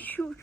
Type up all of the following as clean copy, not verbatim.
sus.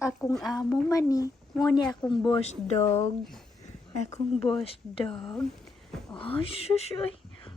Akong amo man ni. Mo ni akong boss dog. Akong boss dog. Ay, sus, uy.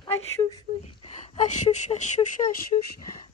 Ay, sus, uy. Ay, sus, ay, sus, ay, sus.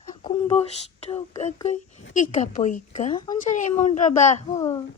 Akong boss dog. Agoy. Ikapoy ka? Unsa na imong trabaho?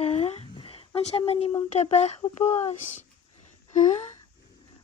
Ha? Unsa man imong trabaho, boss? Ha?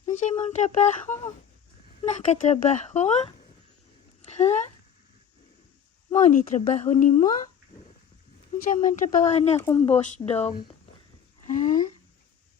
Unsa imong trabaho? Nakatrabaho? Ha? Mo ni trabaho nimo? Unsa man trabaho ana akong boss dog? Ha?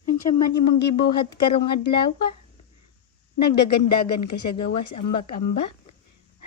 Unsa man imong gibuhat karong adlaw? Nagdagandagan ka sa gawas ambak-ambak?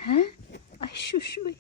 Ha? Ay sus, uy.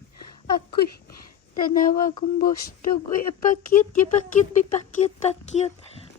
Ako'y tanawa kong boss dog. Uy, pakyut, pakyut, pakyut, pakyut.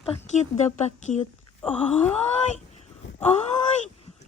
Pakyut daw, pakyut. Ay! Ay!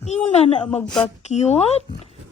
Ingon na magpakyut?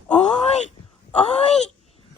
Ay! Ay!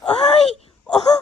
Ay! Oh!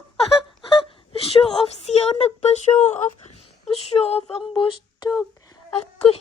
Show off siya. Nagpa-show off. Show off ang boss dog. Ako'y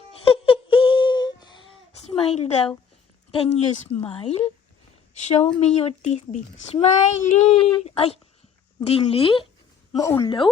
smile daw. Can you smile? Show me your teeth, big. Smile! Ay! Dili? Maulaw?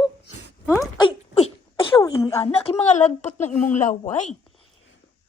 Ha? Ay! Uy! Ayaw ingon anak. Kay mga lagpot ng imong laway.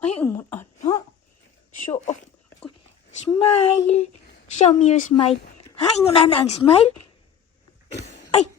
Ay, ingon anak. Show off. Smile! Show me your smile. Ha? Ingon anak ang smile? Ay!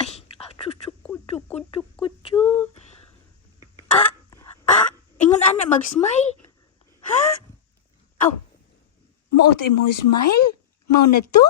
Ay! Chuku. Ingon anak mag-smile? Ha? Aw! Mao to imong smile? Mao na to?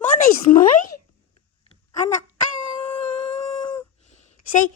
Mao na smile? Anak, say,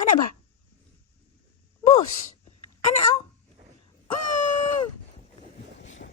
anak ba? Boss, anak aw.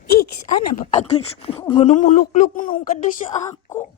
X, anak ba? Agad, ganun mo lukluk mo nung kadri sa ako.